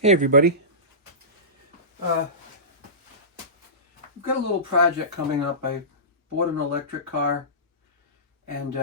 Hey everybody, I've got a little project coming up. I bought an electric car and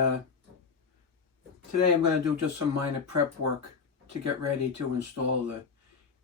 today I'm going to do just some minor prep work to get ready to install the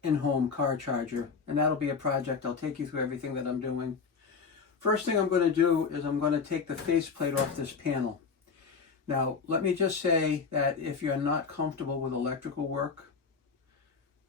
in-home car charger, and that'll be a project. I'll take you through everything that I'm doing. First thing I'm going to do is I'm going to take the faceplate off this panel. Now let me just say that if you're not comfortable with electrical work,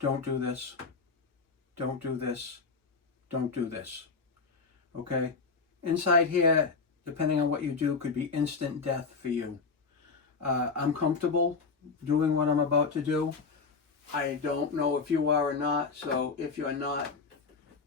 don't do this. Don't do this, don't do this, okay? Inside here, depending on what you do, could be instant death for you. I'm comfortable doing what I'm about to do. I don't know if you are or not, so if you're not,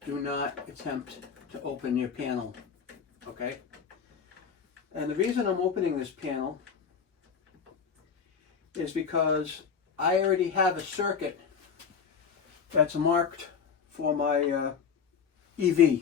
do not attempt to open your panel, okay? And the reason I'm opening this panel is because I already have a circuit that's marked for my EV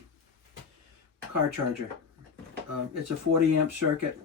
car charger. It's a 40 amp circuit,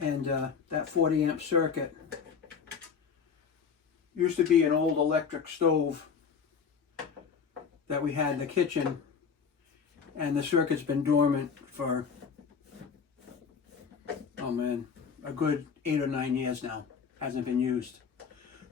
and that 40 amp circuit used to be an old electric stove that we had in the kitchen, and the circuit's been dormant for, oh man, a good 8 or 9 years now. Hasn't been used.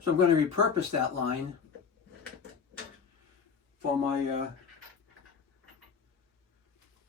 So I'm going to repurpose that line for my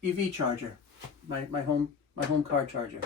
EV charger, my home car charger.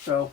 So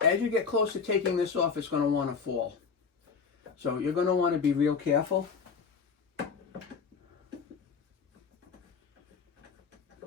as you get close to taking this off, it's going to want to fall. So you're going to want to be real careful.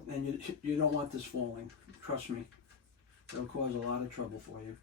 And you don't want this falling. Trust me. It'll cause a lot of trouble for you.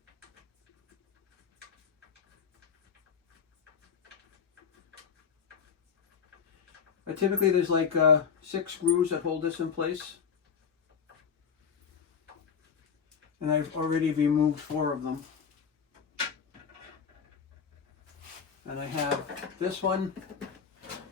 Typically there's like 6 screws that hold this in place. And I've already removed 4 of them. And I have this one.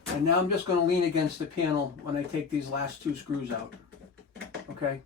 And now I'm just going to lean against the panel when I take these last 2 screws out. Okay?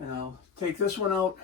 And I'll take this one out.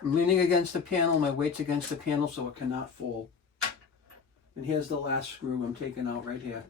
I'm leaning against the panel. My weight's against the panel so it cannot fall. And here's the last screw I'm taking out right here.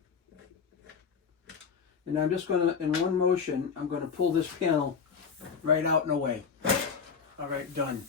And I'm just going to, in one motion, I'm going to pull this panel right out and away. All right, done.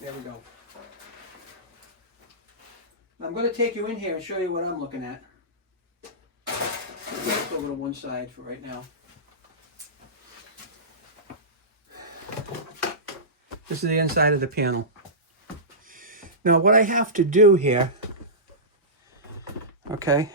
There we go. I'm going to take you in here and show you what I'm looking at. Let's over to one side for right now. This is the inside of the panel. Now what I have to do here, okay,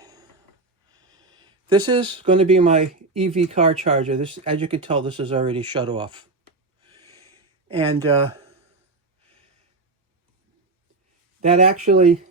this is going to be my EV car charger. This, as you can tell, this is already shut off. And that actually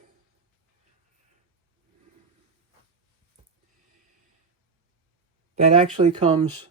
comes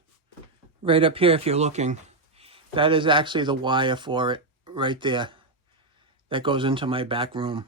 right up here if you're looking. That is actually the wire for it right there. That goes into my back room.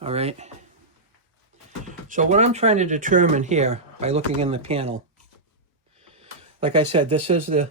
All right. So what I'm trying to determine here by looking in the panel, like I said, this is the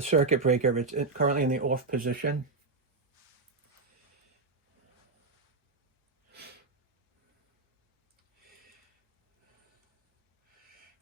circuit breaker. It's currently in the off position.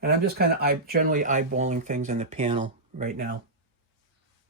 And I'm just kind of generally eyeballing things in the panel right now.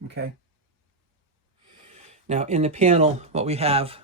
Okay. Now in the panel, what we have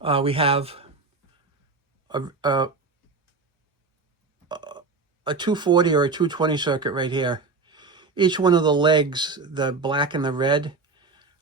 a 240 or a 220 circuit right here. Each one of the legs, the black and the red,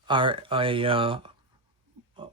are a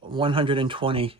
120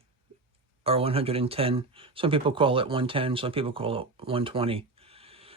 or 110. Some people call it 110, some people call it 120,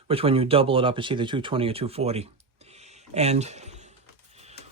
which when you double it up, it's either 220 or 240. And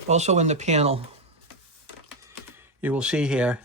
also in the panel, you will see here,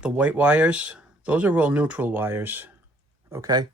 the white wires, those are all neutral wires, okay?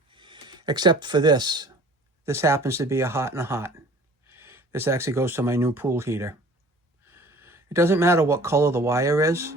Except for this. This happens to be a hot and a hot. This actually goes to my new pool heater. It doesn't matter what color the wire is,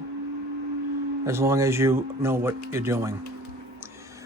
as long as you know what you're doing.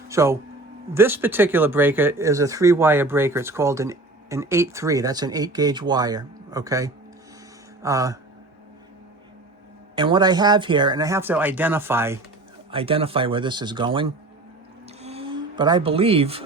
So this particular breaker is a 3-wire breaker. It's called an an 8-3. That's an 8-gauge wire, okay? And what I have here, and I have to identify where this is going, but I believe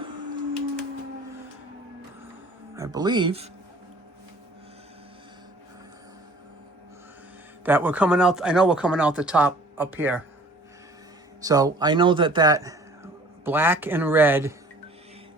that we're coming out, I know we're coming out the top up here. So I know that that black and red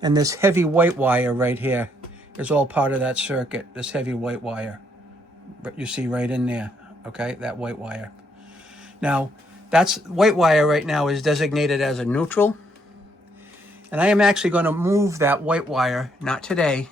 and this heavy white wire right here is all part of that circuit, this heavy white wire. But you see right in there, okay, that white wire. Now, that's white wire right now is designated as a neutral. And I am actually going to move that white wire, not today,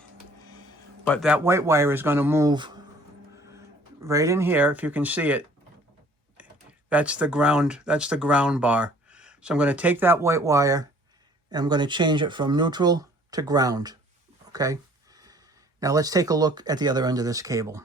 but that white wire is going to move right in here, if you can see it. That's the ground bar. So I'm going to take that white wire and I'm going to change it from neutral to ground, okay? Now let's take a look at the other end of this cable.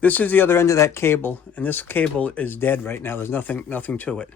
This is the other end of that cable, and this cable is dead right now. There's nothing to it.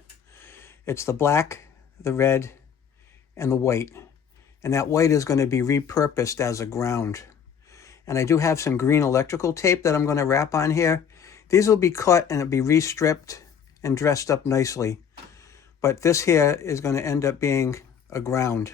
It's the black, the red, and the white. And that white is going to be repurposed as a ground. And I do have some green electrical tape that I'm going to wrap on here. These will be cut and it'll be restripped and dressed up nicely. But this here is going to end up being a ground.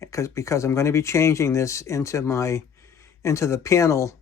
Because I'm going to be changing this into the panel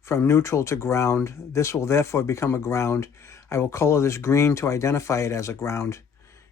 from neutral to ground. This will therefore become a ground. I will color this green to identify it as a ground,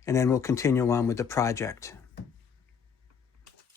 and then we'll continue on with the project.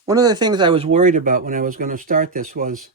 One of the things I was worried about when I was going to start this was,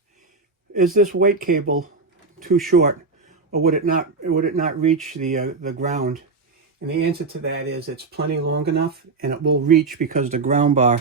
is this white cable too short, or would it not reach the ground? And the answer to that is it's plenty long enough, and it will reach because the ground bar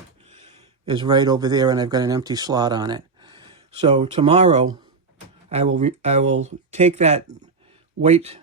is right over there, and I've got an empty slot on it. So tomorrow, I will take that white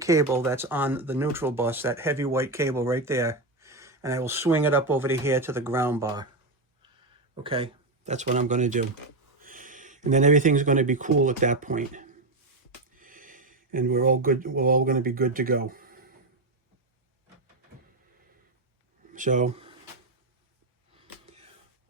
cable that's on the neutral bus, that heavy white cable right there, and I will swing it up over to here to the ground bar. Okay, that's what I'm going to do. And then everything's going to be cool at that point. And we're all good. We're all going to be good to go. So,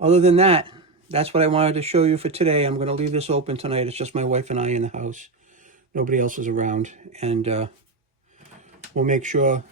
other than that, that's what I wanted to show you for today. I'm going to leave this open tonight. It's just my wife and I in the house. Nobody else is around. And we'll make sure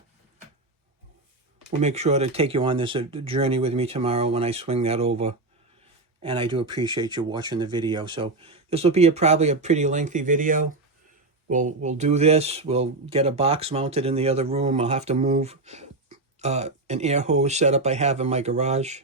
to take you on this journey with me tomorrow when I swing that over. And I do appreciate you watching the video. So this will be probably a pretty lengthy video. We'll do this. We'll get a box mounted in the other room. I'll have to move an air hose setup I have in my garage.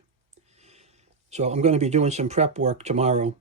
So I'm going to be doing some prep work tomorrow,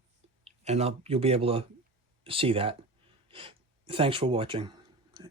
and you'll be able to see that. Thanks for watching,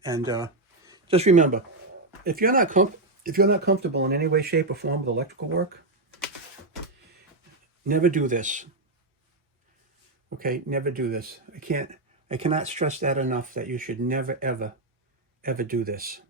and just remember, if you're not comfortable in any way, shape, or form with electrical work, never do this. Okay, never do this. I cannot stress that enough, that you should never, ever, ever do this.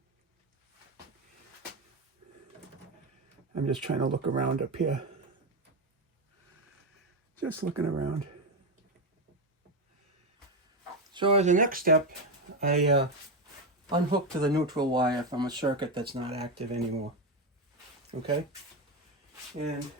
I'm just trying to look around up here. Just looking around. So as a next step, I unhooked the neutral wire from a circuit that's not active anymore. Okay? And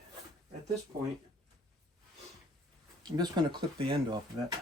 at this point, I'm just going to clip the end off of it.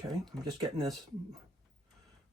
Okay, I'm just getting this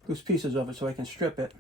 loose pieces of it so I can strip it.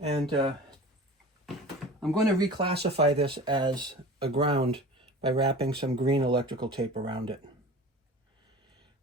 And I'm going to reclassify this as a ground by wrapping some green electrical tape around it.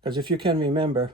Because if you can remember,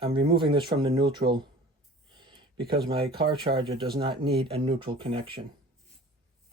I'm removing this from the neutral because my car charger does not need a neutral connection.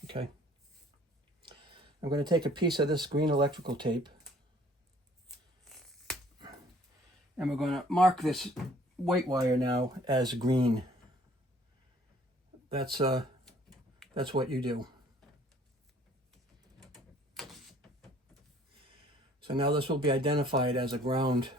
Okay. I'm going to take a piece of this green electrical tape, and we're going to mark this white wire now as green. That's what you do. So now this will be identified as a ground.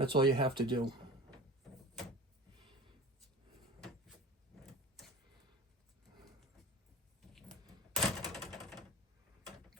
That's all you have to do.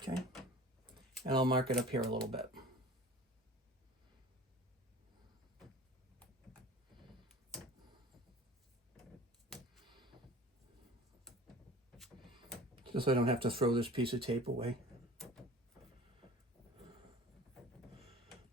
Okay, and I'll mark it up here a little bit. Just so I don't have to throw this piece of tape away.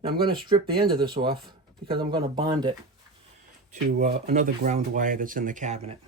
Now I'm going to strip the end of this off because I'm going to bond it to another ground wire that's in the cabinet.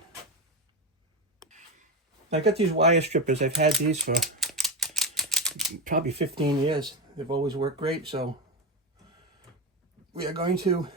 I got these wire strippers. I've had these for probably 15 years. They've always worked great, so we are going to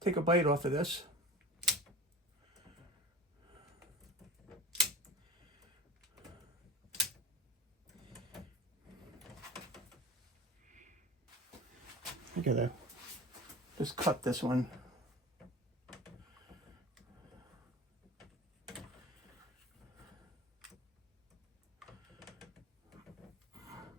take a bite off of this. I gotta just cut this one.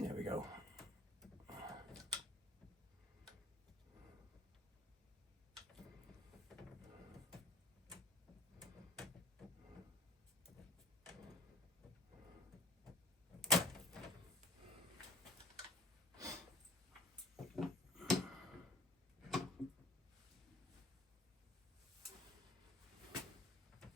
There we go.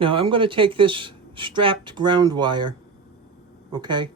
Now I'm going to take this strapped ground wire, okay?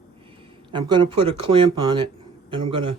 I'm going to put a clamp on it, and I'm going to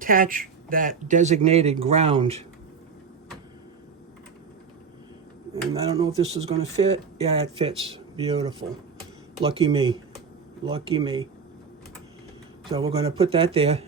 attach that designated ground. And I don't know if this is going to fit. Yeah, it fits. Beautiful. Lucky me. Lucky me. So we're going to put that there.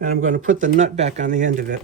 And I'm going to put the nut back on the end of it.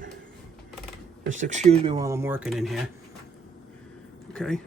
Just excuse me while I'm working in here. Okay.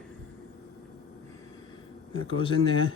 That goes in there.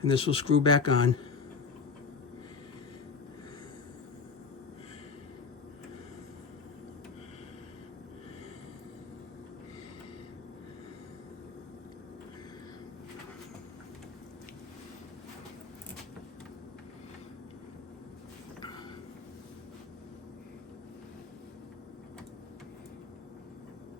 And this will screw back on.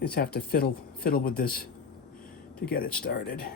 Just have to fiddle with this to get it started.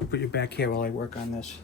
I'll put you back here while I work on this.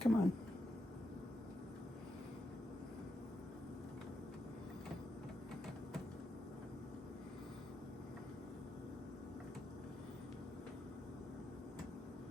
Come on.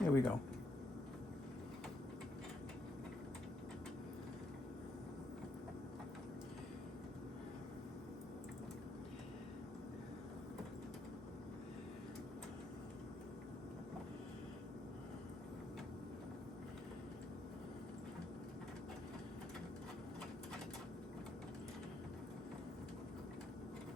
There we go.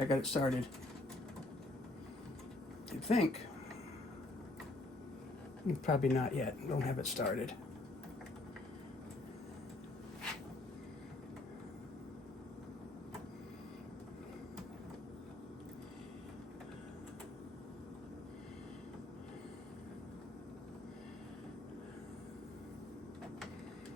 I got it started. I think. Probably not yet. Don't have it started.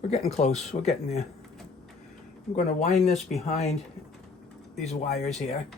We're getting close. We're getting there. I'm going to wind this behind these wires here.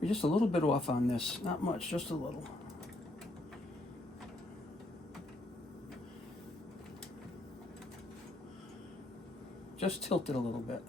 We're just a little bit off on this. Not much, just a little. Just tilt it a little bit.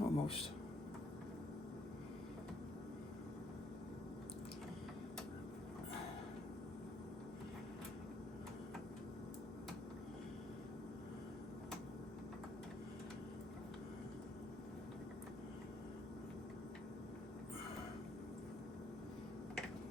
Almost.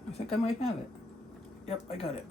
I think I might have it. Yep, I got it.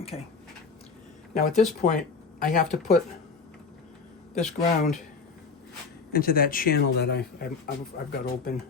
Okay. Now at this point, I have to put this ground into that channel that I've got open.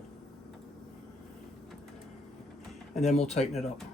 And then we'll tighten it up.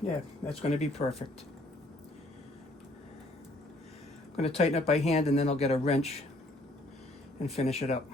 Yeah, that's going to be perfect. I'm going to tighten it by hand, and then I'll get a wrench and finish it up.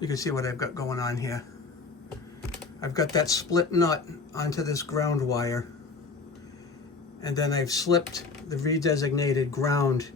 You can see what I've got going on here. I've got that split nut onto this ground wire, and then I've slipped the redesignated ground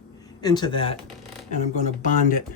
into that, and I'm going to bond it.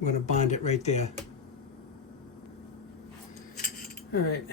I'm going to bond it right there. All right.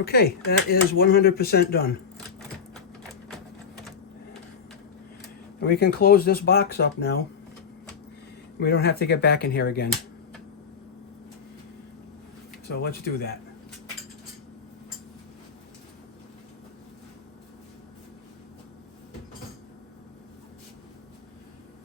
Okay, that is 100% done. And we can close this box up now. We don't have to get back in here again. So let's do that.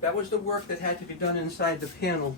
That was the work that had to be done inside the panel.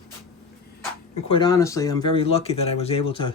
And quite honestly, I'm very lucky that I was able to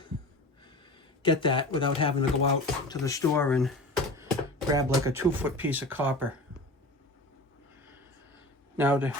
get that without having to go out to the store and grab like a 2-foot piece of copper. Now to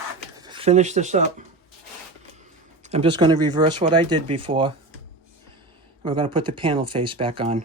finish this up, I'm just going to reverse what I did before. We're going to put the panel face back on.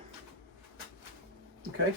Okay.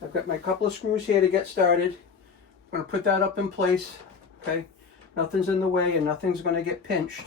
I've got my couple of screws here to get started. I'm going to put that up in place. Okay. Nothing's in the way and nothing's going to get pinched.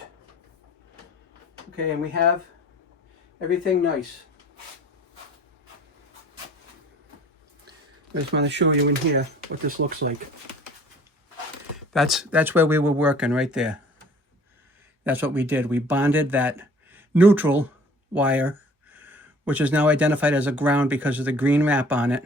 Okay, and we have everything nice. I just want to show you in here what this looks like. That's where we were working right there. That's what we did. We bonded that neutral wire, which is now identified as a ground because of the green wrap on it.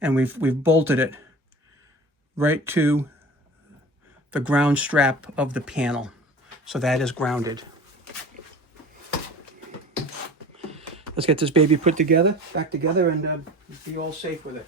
and we've bolted it right to the ground strap of the panel. So that is grounded. Let's get this baby put together, back together, and be all safe with it.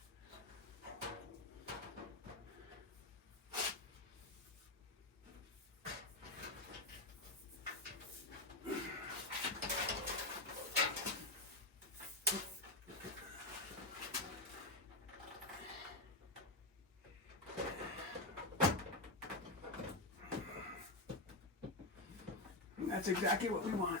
That's exactly what we want.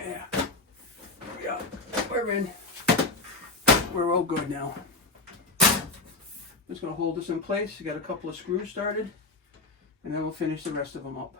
Yeah, we are. We're in. We're all good now. Just going to hold this in place. Got a couple of screws started, and then we'll finish the rest of them up.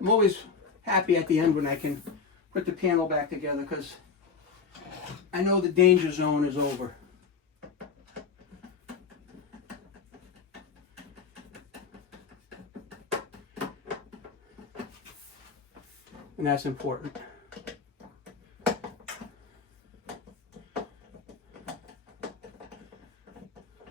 I'm always happy at the end when I can put the panel back together, because I know the danger zone is over. And that's important.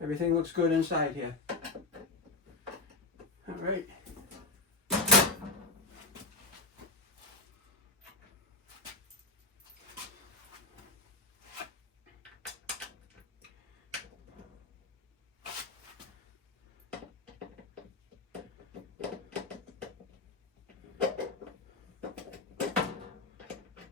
Everything looks good inside here. All right.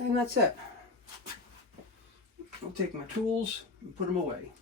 And that's it. I'll take my tools and put them away.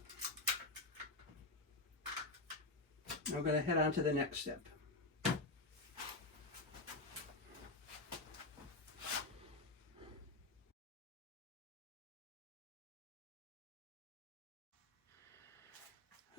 I'm going to head on to the next step.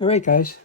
All right, guys.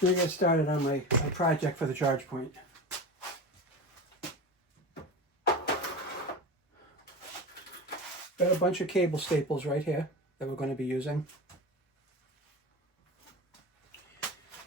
We're going to get started on my project for the ChargePoint. Got a bunch of cable staples right here that we're going to be using.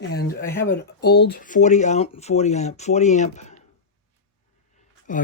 And I have an old 40 amp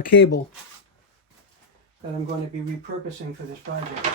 cable that I'm going to be repurposing for this project.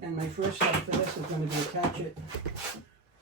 And my first step for this is going to be attach it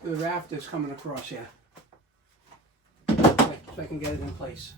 to the rafters coming across here, so I can get it in place.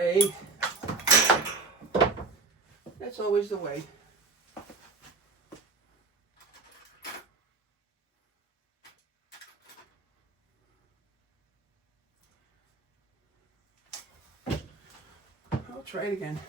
Okay. That's always the way. I'll try it again.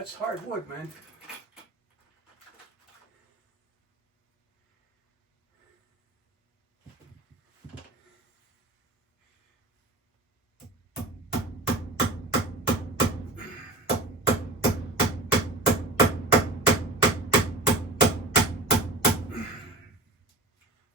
That's hard wood, man.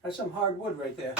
That's some hard wood right there.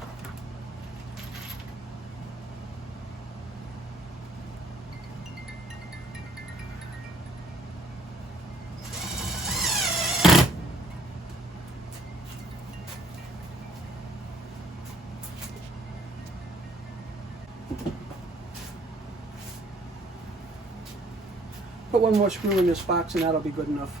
Put one more screw in this box and that'll be good enough.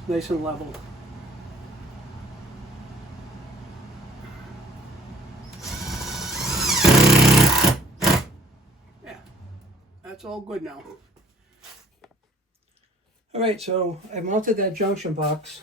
It's nice and level. Yeah, that's all good now. All right, so I mounted that junction box,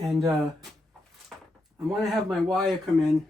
and I want to have my wire come in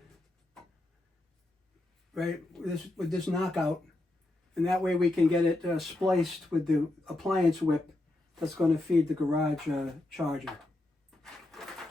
right with this knockout, and that way we can get it spliced with the appliance whip that's going to feed the garage charger.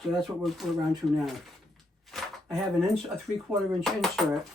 So that's what we're on to now. I have a 3/4 inch insert,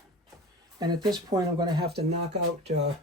and at this point I'm going to have to knock out a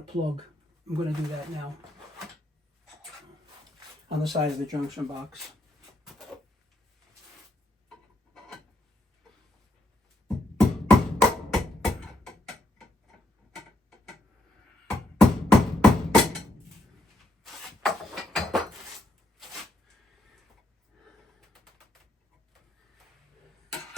plug. I'm going to do that now on the side of the junction box.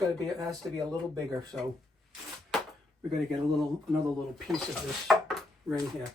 It has to be a little bigger, so we're going to get another little piece of this ring here.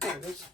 There it is.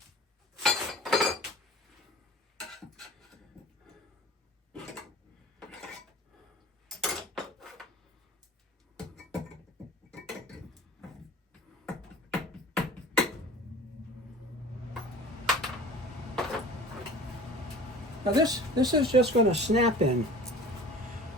Now this is just going to snap in.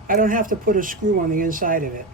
I don't have to put a screw on the inside of it.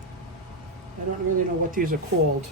I don't really know what these are called.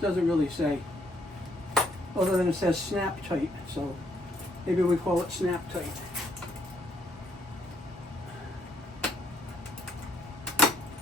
Doesn't really say, other than it says snap tight, so maybe we call it snap tight.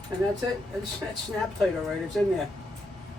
And that's it. It's snap tight, all right. It's in there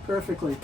perfectly.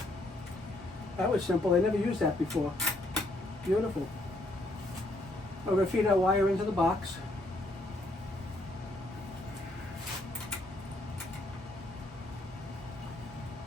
That was simple. I never used that before. Beautiful. We're going to feed our wire into the box.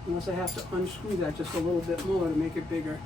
Unless I have to unscrew that just a little bit more to make it bigger.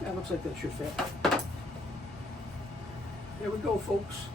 That looks like that should fit. There we go, folks.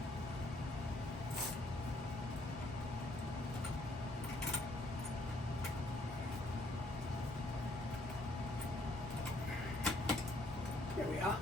There we are.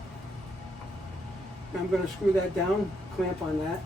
Now I'm going to screw that down, clamp on that.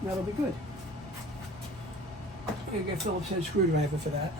And that'll be good. I get Phillips head screwdriver for that.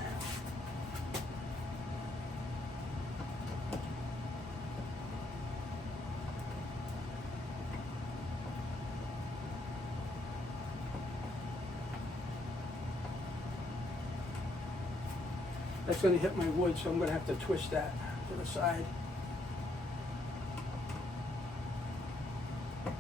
That's going to hit my wood, so I'm going to have to twist that to the side.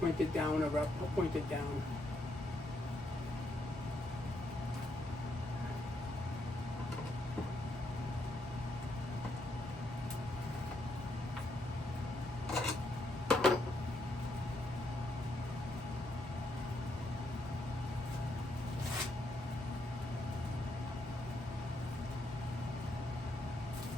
Point it down or up, or point it down.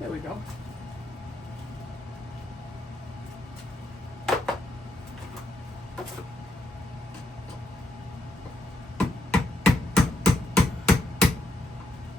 There we go.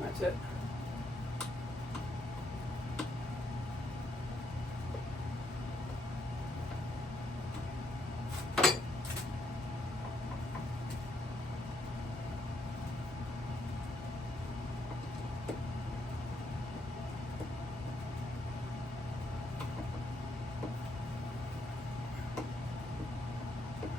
That's it.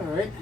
All right.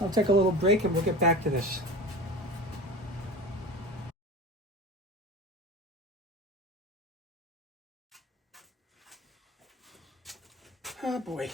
I'll take a little break and we'll get back to this. Oh boy.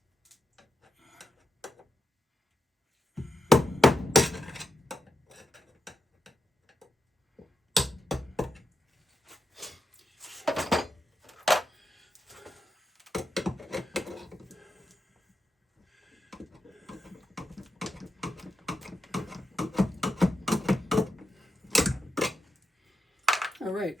All right.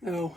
Now,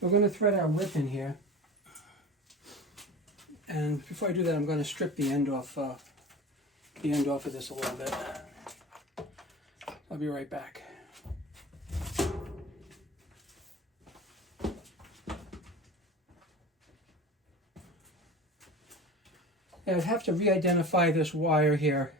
we're going to thread our lip in here. And before I do that, I'm going to strip the end off of this a little bit. I'll be right back. I'd have to re-identify this wire here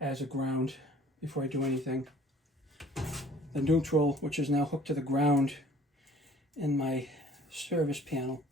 as a ground before I do anything. The neutral, which is now hooked to the ground in my service panel.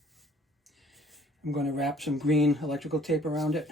I'm going to wrap some green electrical tape around it,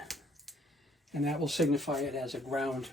and that will signify it as a ground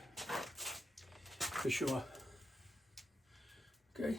for sure. Okay.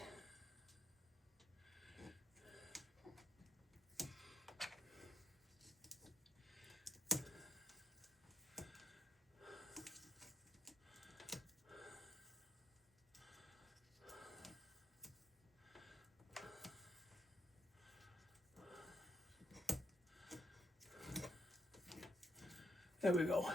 There we go.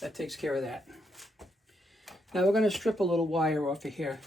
That takes care of that. Now we're going to strip a little wire off of here.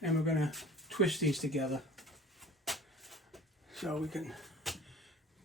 And we're going to twist these together so we can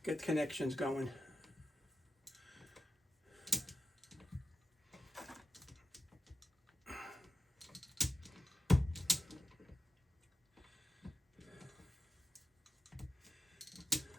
get connections going.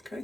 Okay.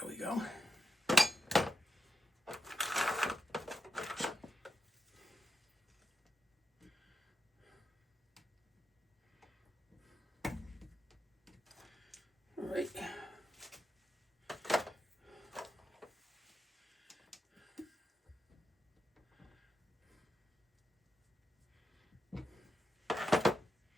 There we go. All right.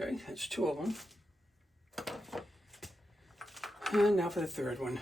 Okay, that's 2 of them. And now for the third one.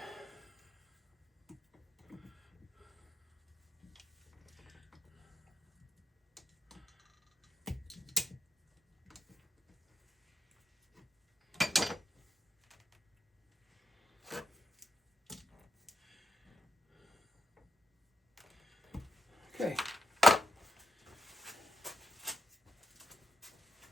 Okay.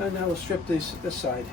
And now we'll strip this side.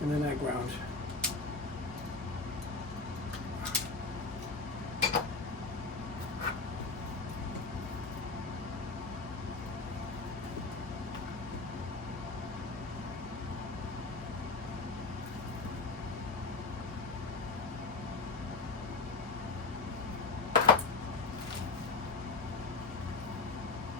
And then that ground.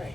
Okay.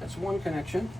That's one connection.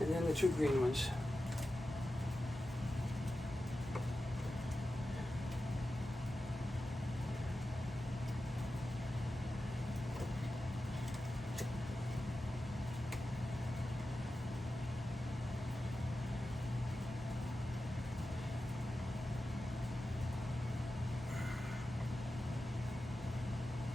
And then the two green ones.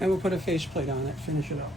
And we'll put a faceplate on it, finish it up.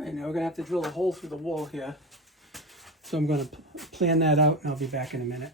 All right, now we're going to have to drill a hole through the wall here. So I'm going to plan that out and I'll be back in a minute.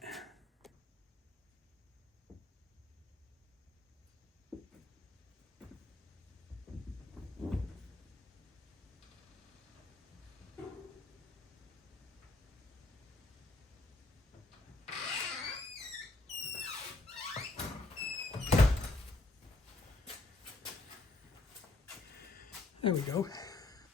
There we go.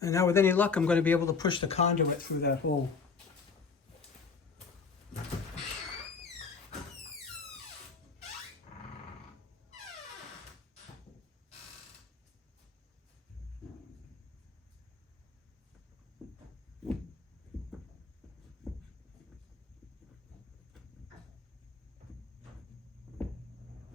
And now with any luck, I'm going to be able to push the conduit through that hole.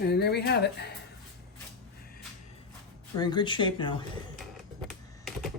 And there we have it. We're in good shape now.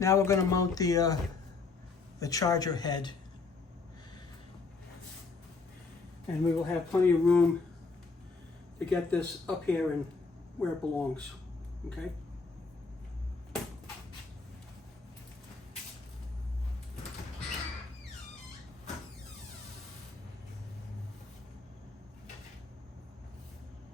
Now we're going to mount the charger head. And we will have plenty of room to get this up here and where it belongs. Okay?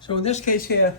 So in this case here,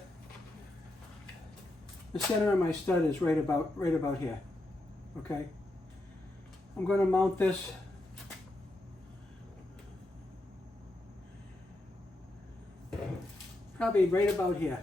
the center of my stud is right about here. Okay? I'm going to mount this probably right about here.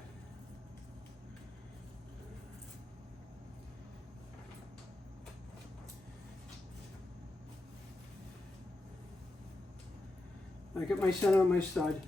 I get my center of my stud.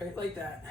Right like that.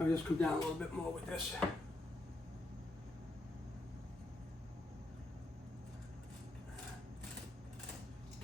I'll just come down a little bit more with this.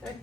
Okay.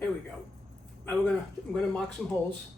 There we go. Now I'm gonna mark some holes.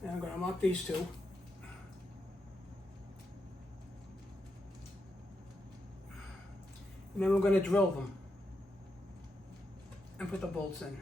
And I'm gonna mark these two. And then we're gonna drill them and put the bolts in.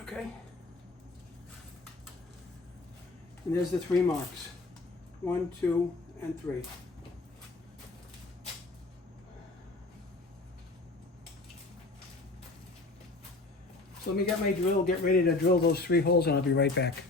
Okay? And there's the 3 marks. 1, 2, and 3. So let me get my drill, get ready to drill those 3 holes, and I'll be right back.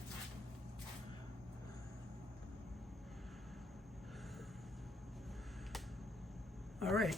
All right.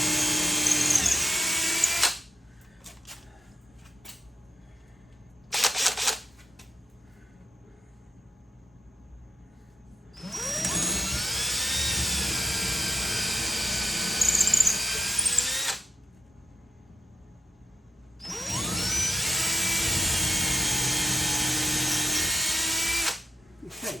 Okay.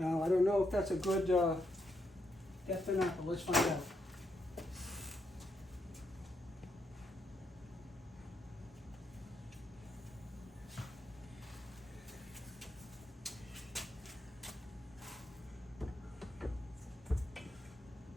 Now, I don't know if that's a good Definitely not, but let's find out.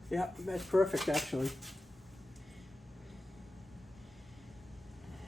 Yeah, that's perfect actually.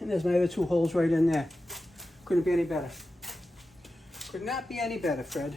And there's my other two holes right in there. Couldn't be any better. Could not be any better, Fred.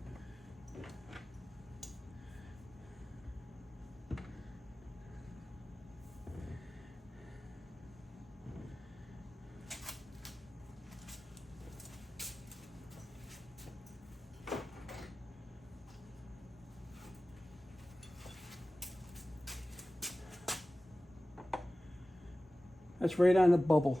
That's right on the bubble.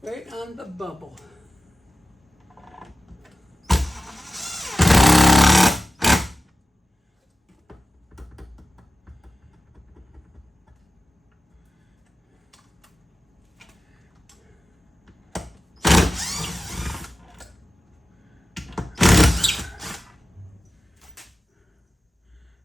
Right on the bubble.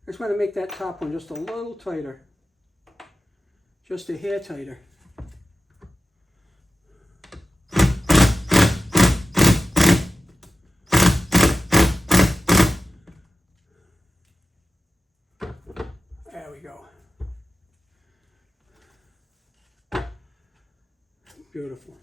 I just want to make that top one just a little tighter. Just a hair tighter. There we go. Beautiful.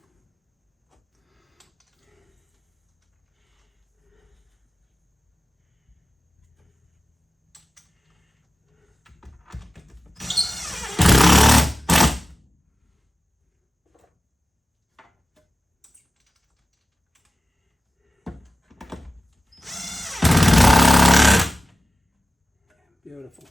Beautiful.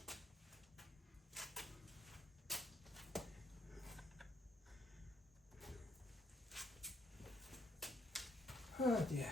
Oh dear.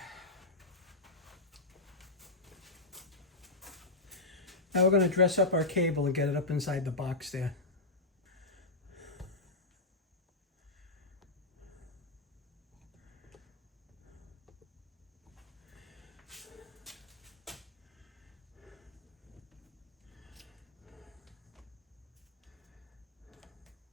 Now we're going to dress up our cable and get it up inside the box there.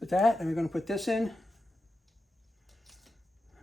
With that, and we're going to put this in.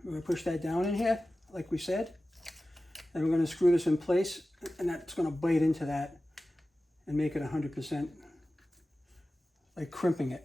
We're going to push that down in here, like we said. And we're going to screw this in place, and that's going to bite into that and make it 100%, like crimping it.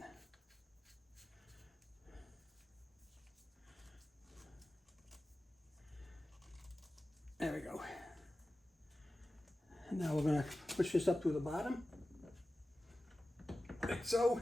There we go. And now we're going to push this up to the bottom, like so.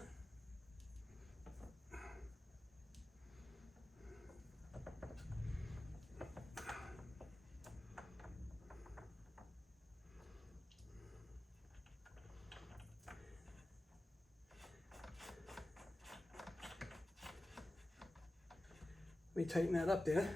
Let me tighten that up there.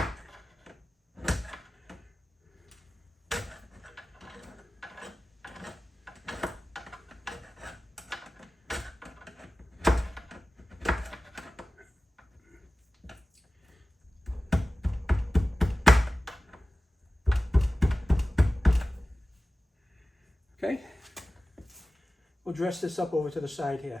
we'll dress this up over to the side here.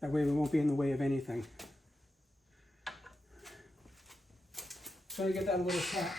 That way we won't be in the way of anything. So you get that little tap.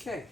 Okay.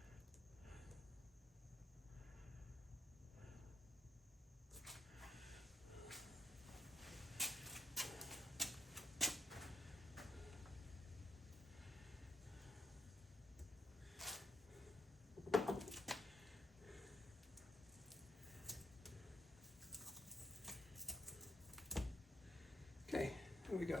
Okay, here we go.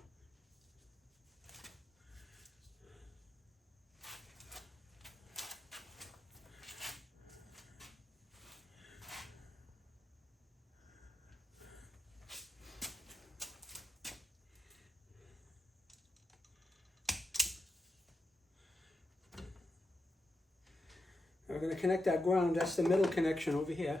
We're going to connect that ground. That's the middle connection over here.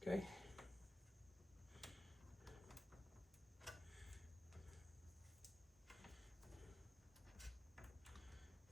Okay.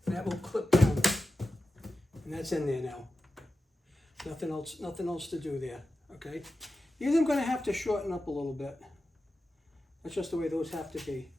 That will clip down, and that's in there now. Nothing else to do there. Okay. You're then going to have to shorten up a little bit. That's just the way those have to be.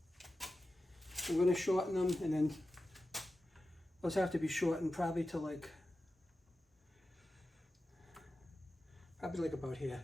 I'm going to shorten them, and then those have to be shortened probably to like about here.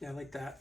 Yeah, like that.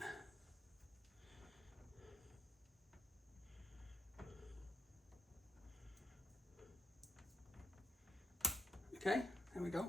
Okay, there we go.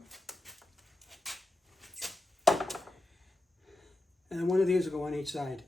And then one of these will go on each side.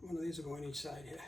One of these will go on each side here.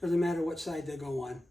Doesn't matter what side they go on.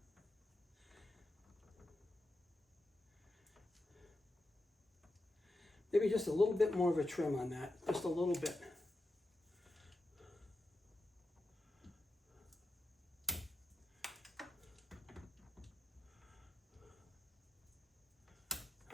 Maybe just a little bit more of a trim on that, just a little bit.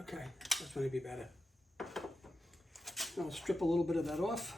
Okay, that's going to be better. I'll strip a little bit of that off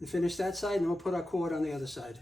and finish that side, and we'll put our cord on the other side.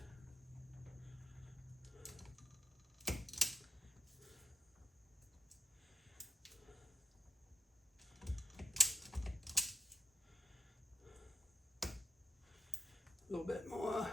A little bit more.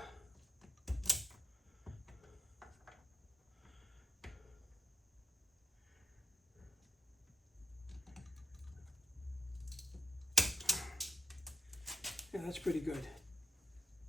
Yeah, that's pretty good.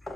All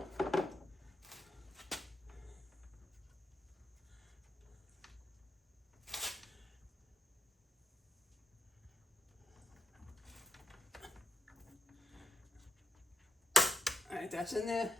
right, that's in there.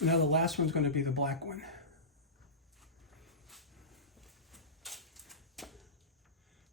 Now the last one's going to be the black one.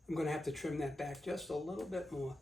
I'm going to have to trim that back just a little bit more.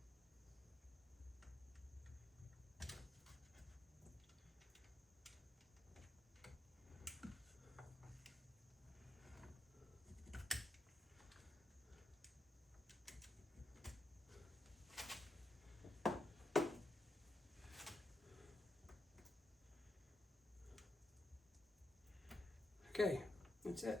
Okay, that's it.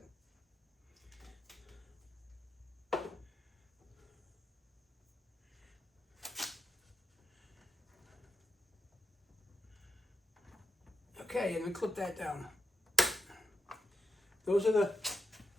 Okay, and then clip that down.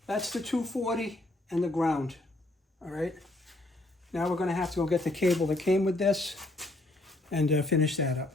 That's the 240 and the ground, all right? Now we're gonna have to go get the cable that came with this and finish that up.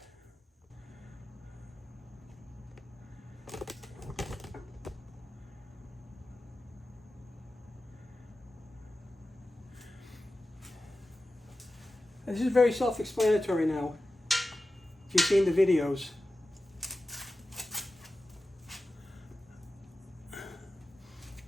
This is very self-explanatory now, if you've seen the videos.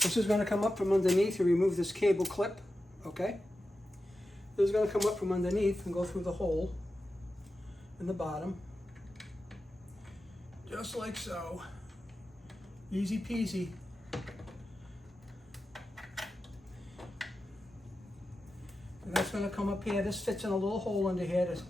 This is going to come up from underneath. You remove this cable clip, okay? This is going to come up from underneath and go through the hole in the bottom, just like so. Easy peasy. And that's going to come up here. This fits in a little hole under here to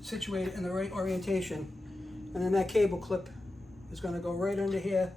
situate it in the right orientation. And then that cable clip is going to go right under here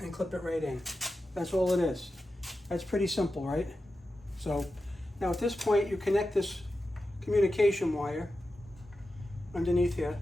and clip it right in. That's all it is. That's pretty simple, right? So now at this point you connect this communication wire underneath here.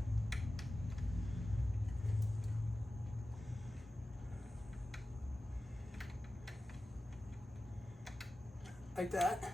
Like that.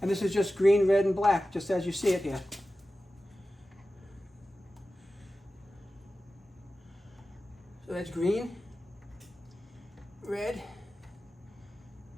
And this is just green, red, and black, just as you see it here. So that's green, red,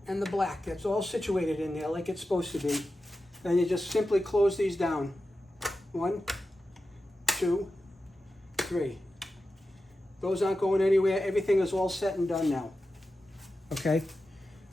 and the black. That's all situated in there like it's supposed to be. Then you just simply close these down. 1, 2, 3. Those aren't going anywhere. Everything is all set and done now. Okay?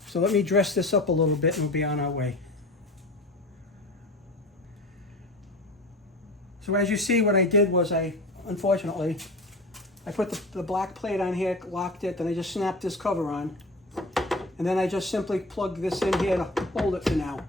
So let me dress this up a little bit and we'll be on our way. So as you see, what I did was unfortunately, I put the black plate on here, locked it, then I just snapped this cover on. And then I just simply plugged this in here to hold it for now.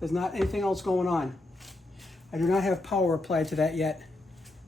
There's not anything else going on. I do not have power applied to that yet.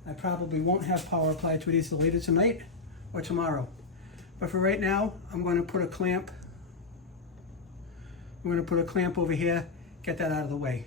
I probably won't have power applied to it either later tonight or tomorrow. But for right now, I'm going to put a clamp. I'm going to put a clamp over here, get that out of the way.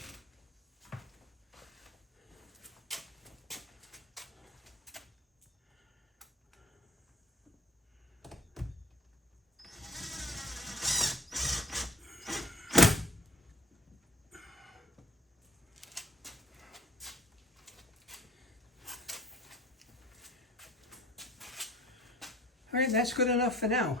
All right, that's good enough for now.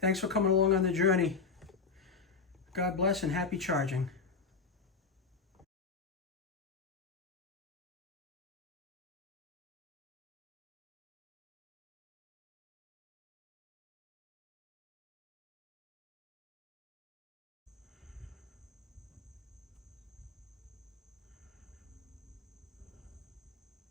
Thanks for coming along on the journey. God bless and happy charging.